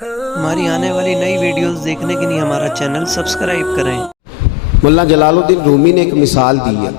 ہماری آنے والی نئی ویڈیوز دیکھنے کے لیے ہمارا چینل سبسکرائب کریں۔ مولانا جلال الدین رومی نے ایک مثال دی ہے۔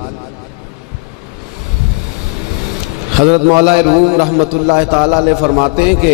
حضرت مولا روم رحمت اللہ تعالیٰ علیہ فرماتے ہیں کہ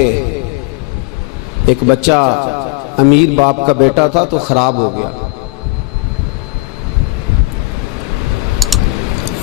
ایک بچہ امیر باپ کا بیٹا تھا تو خراب ہو گیا۔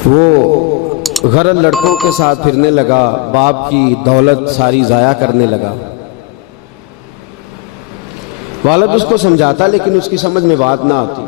وہ غرض لڑکوں کے ساتھ پھرنے لگا، باپ کی دولت ساری ضائع کرنے لگا۔ والد اس کو سمجھاتا لیکن اس کی سمجھ میں بات نہ آتی۔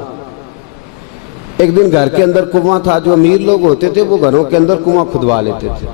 ایک دن گھر کے اندر کنواں تھا، جو امیر لوگ ہوتے تھے وہ گھروں کے اندر کنواں کھدوا لیتے تھے۔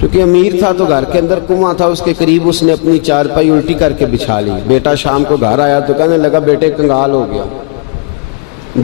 کیونکہ امیر تھا تو گھر کے اندر کنواں تھا، اس کے قریب اس نے اپنی چارپائی الٹی کر کے بچھا لی۔ بیٹا شام کو گھر آیا تو کہنے لگا بیٹے کنگال ہو گیا،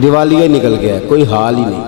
دیوالیہ نکل گیا، کوئی حال ہی نہیں،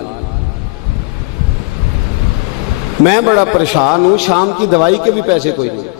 میں بڑا پریشان ہوں، شام کی دوائی کے بھی پیسے کوئی نہیں،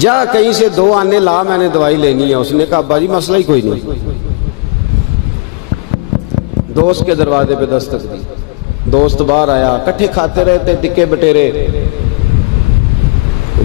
جا کہیں سے 2 آنے لا، میں نے دوائی لینی ہے۔ اس نے کہا ابا جی مسئلہ ہی کوئی نہیں۔ دوست کے دروازے پہ دستک دی، دوست باہر آیا، کٹھے کھاتے رہتے ٹکے بٹیرے،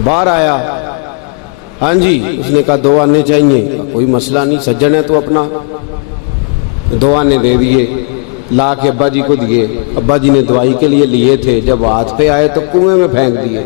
باہر آیا، ہاں جی، اس نے کہا 2 آنے چاہیے، کوئی مسئلہ نہیں، سجن ہے تو اپنا 2 آنے دے دیے، لا کے ابا جی کو دیے۔ ابا جی نے دوائی کے لیے لیے تھے، جب ہاتھ پہ آئے تو کنویں میں پھینک دیے،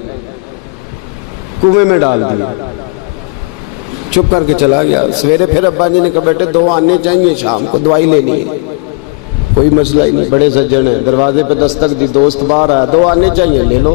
کنویں میں ڈال دیے، چپ کر کے چلا گیا۔ سویرے پھر ابا جی نے کہا بیٹے 2 آنے چاہیے، شام کو دوائی لینی ہے، کوئی مسئلہ ہی نہیں، بڑے سجن ہیں، دروازے پہ دستک دی، دوست باہر آیا، 2 آنے چاہیے، لے لو۔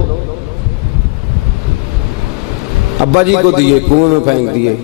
ابا جی کو دیے، کنویں میں پھینک دیے۔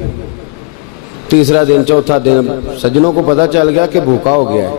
تیسرا دن، چوتھا دن، سجنوں کو پتہ چل گیا کہ بھوکا ہو گیا ہے،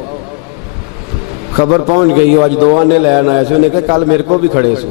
خبر پہنچ گئی، آج 2 آنے لین آئے، انہوں نے کہا کل میرے کو بھی کھڑے سو۔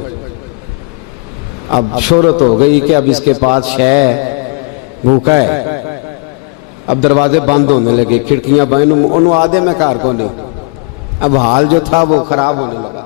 اب شہرت ہو گئی کہ اب اس کے پاس شے بھوکا ہے۔ اب دروازے بند ہونے لگے، کھڑکیاں بند، انہوں آدھے میں کار کو نہیں۔ اب حال جو تھا وہ خراب ہونے لگا،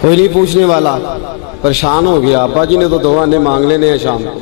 کوئی نہیں پوچھنے والا، پریشان ہو گیا۔ ابا جی نے تو 2 آنے مانگ لینے ہیں شام کو۔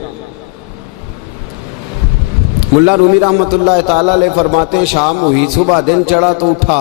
مولا رومی رحمت اللہ تعالیٰ علیہ فرماتے ہیں شام ہوئی، صبح دن چڑھا تو اٹھا،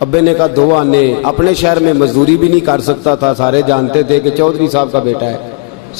ابے نے کہا 2 آنے، اپنے شہر میں مزدوری بھی نہیں کر سکتا تھا، سارے جانتے تھے کہ چودھری صاحب کا بیٹا ہے،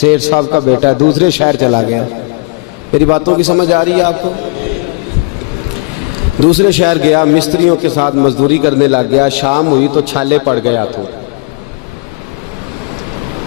سیٹھ صاحب کا بیٹا ہے، دوسرے شہر چلا گیا۔ میری باتوں کی سمجھ آ رہی ہے آپ کو؟ دوسرے شہر گیا، مستریوں کے ساتھ مزدوری کرنے لگ گیا، شام ہوئی تو چھالے پڑ گیا، تو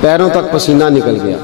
پیروں تک پسینہ نکل گیا،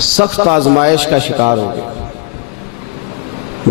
سخت آزمائش کا شکار ہو گیا۔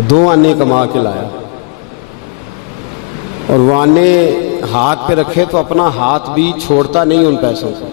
2 آنے کما کے لایا، اور وہ آنے ہاتھ پہ رکھے تو اپنا ہاتھ بھی چھوڑتا نہیں ان پیسوں کو۔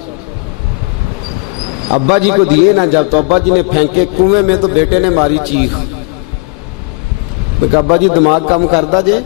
ابا جی کو دیے نا جب، تو ابا جی نے پھینکے کنویں میں، تو بیٹے نے ماری چیخ، میں کہا ابا جی دماغ کم کر دا جے،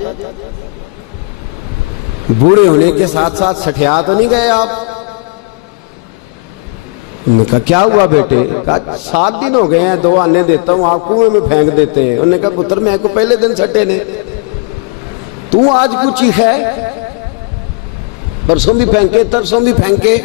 بوڑھے ہونے کے ساتھ ساتھ سٹھیا تو نہیں گئے آپ؟ انہوں نے کہا کیا ہوا بیٹے؟ کہا 7 دن ہو گئے ہیں، 2 آنے دیتا ہوں، آپ کنویں میں پھینک دیتے ہیں۔ انہوں نے کہا پتر میں کو پہلے دن سٹے نے، تو آج کچھ چیخ ہے، پرسوں بھی پھینکے، ترسوں بھی پھینکے،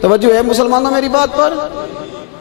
توجہ ہے مسلمانوں میری بات پر؟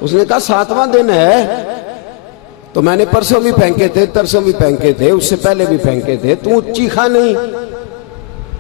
اس نے کہا 7واں دن ہے، تو میں نے پرسوں بھی پھینکے تھے، ترسوں بھی پھینکے تھے، اس سے پہلے بھی پھینکے تھے، تو چیخا نہیں؟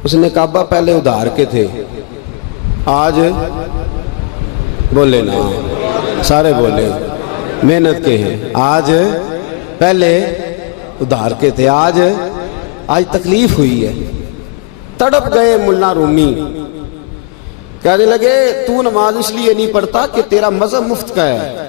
اس نے کہا ابا پہلے ادھار کے تھے، آج بولے نا، سارے بولے محنت کے ہیں، آج پہلے ادھار کے تھے، آج تکلیف ہوئی ہے۔ تڑپ گئے مولا رومی، کہنے لگے تو نماز اس لیے نہیں پڑھتا کہ تیرا مذہب مفت کا ہے،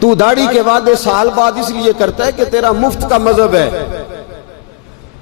تو داڑھی کے وعدے سال بعد اس لیے کرتا ہے کہ تیرا مفت کا مذہب ہے،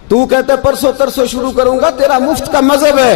تو کہتا ہے پرسوں ترسوں شروع کروں گا، تیرا مفت کا مذہب ہے۔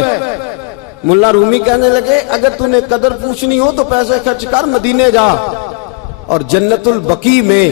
مولا رومی کہنے لگے اگر تو نے قدر پوچھنی ہو تو پیسے خرچ کر، مدینے جا، اور جنت البقیع میں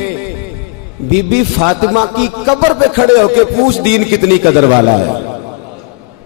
بی بی فاطمہ کی قبر پہ کھڑے ہو کے پوچھ دین کتنی قدر والا ہے،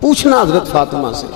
پوچھنا حضرت فاطمہ سے۔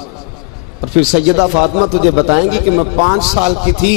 اور پھر سیدہ فاطمہ تجھے بتائیں گی کہ میں 5 سال کی تھی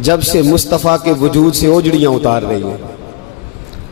جب سے مصطفیٰ کے وجود سے اوجڑیاں اتار رہی ہیں،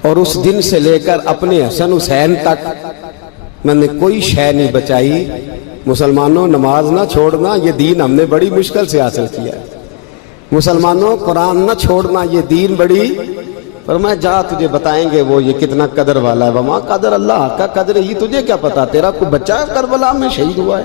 اور اس دن سے لے کر اپنے حسن حسین تک میں نے کوئی شے نہیں بچائی۔ مسلمانوں نماز نہ چھوڑنا، یہ دین ہم نے بڑی مشکل سے حاصل کیا ہے۔ مسلمانوں قرآن نہ چھوڑنا، یہ دین بڑی، فرمایا جا تجھے بتائیں گے وہ یہ کتنا قدر والا ہے، وما قدر اللہ کا قدر ہی، تجھے کیا پتا، تیرا کوئی بچہ کربلا میں شہید ہوا ہے،